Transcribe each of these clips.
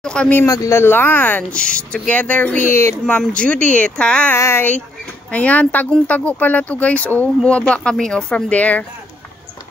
Dito kami magla-lunch together with Ma'am Judith. Hi! Ayan, tagong-tago pala to guys. Oh, buwaba kami from there.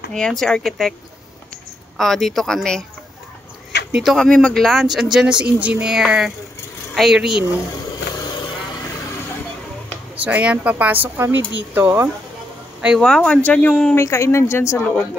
Ayan si architect. Dito kami. Dito kami mag-lunch. Andiyan na si Engineer Irene. So, ayan, papasok kami dito. Ay, wow, andyan yung may kainan dyan sa loob.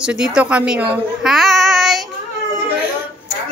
So, dito kami. Hi!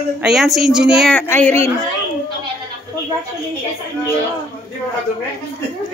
Ayan si Engineer Irene.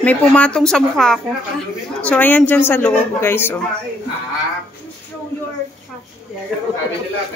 May pumatong sa mukha ko. So, ayan dyan sa loob, guys.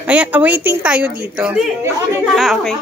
Ayan, waiting tayo dito. Okay.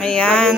Ayan.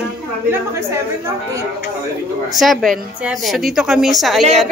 7. So, dito kami sa, ayan.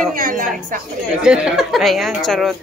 Ayan, charot.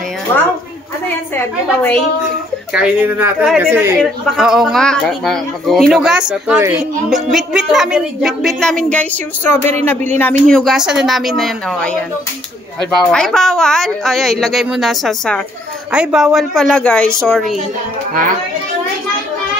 Ayan. Wow! Ano yan, Seb? Giveaway? Kainin na natin kasi. Oo nga. Hinugas. Bit namin guys yung strawberry na bili namin. Hinugasan na namin na yan. Ayan. Ay, bawal? Ay, bawal. Ay, lagay mo na sa sak. Ay, bawal pala guys. Sorry. Ha?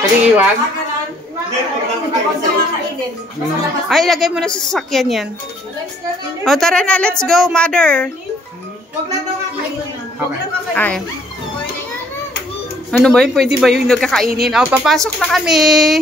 Pwede iwan? Ay, lagay mo na sa sasakyan yan. Tara na. Let's go, mother. Okay. Ay. Ano ba yun? Pwede ba yung nagkakainin? Papasok na kami.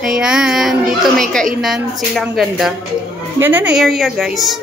Ayan. Dito may kainan sila. Ang ganda. Ganda na area, guys.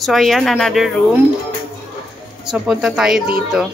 So, ayan. Another room. So, punta tayo dito.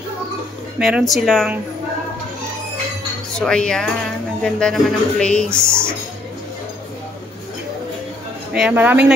Meron silang... So, ayan. Ang ganda naman ng place. Ayan. Maraming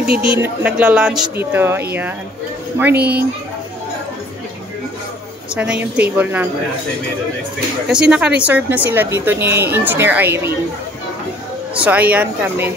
nagla-lunch dito. Ayan. Morning. Sana yung table namin. Kasi naka-reserve na sila dito ni Engineer Irene. So, ayan kami.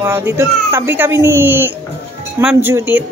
Wow, dito tabi kami ni Ma'am Judith.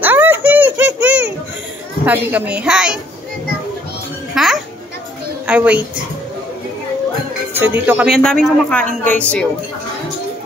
Tabi kami. Hi! Ha? I wait. So, dito kami. Ang daming kumakain guys yun.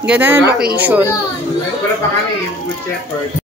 Ganda na location. Wala pa kami. Good shepherd.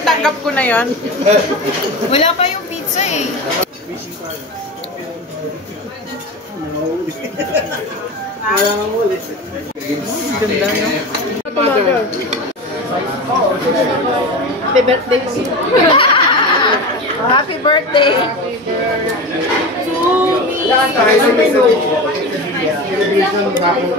Tanggap ko na yon. Wala pa yung pizza eh. Ganda, no? Happy birthday. Happy birthday! Di ba?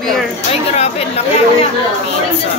Beer. Ay, grabe. Laki. Pizza.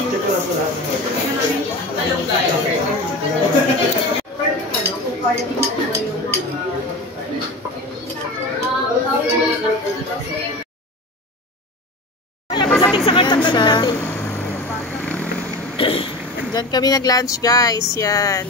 Diyan kami nag-lunch guys. Yan.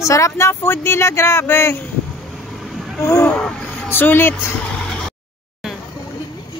Sarap na food nila. Grabe. Sulit.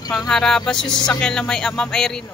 Pangharabas yung sasakyan na may Ma'am Irene.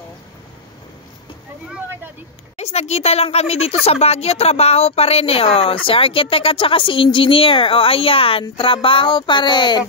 Guys, nagkita lang kami dito sa Baguio. Trabaho pa rin eh. Si architect at saka si engineer. Ayan. Trabaho pa rin.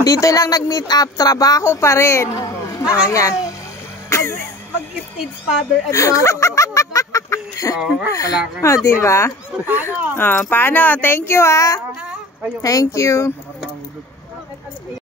Dito lang nag-meet up. Trabaho pa rin. Ayan. Mag-stage father and mother. Wala ka. Diba? Paano? Thank you Thank you.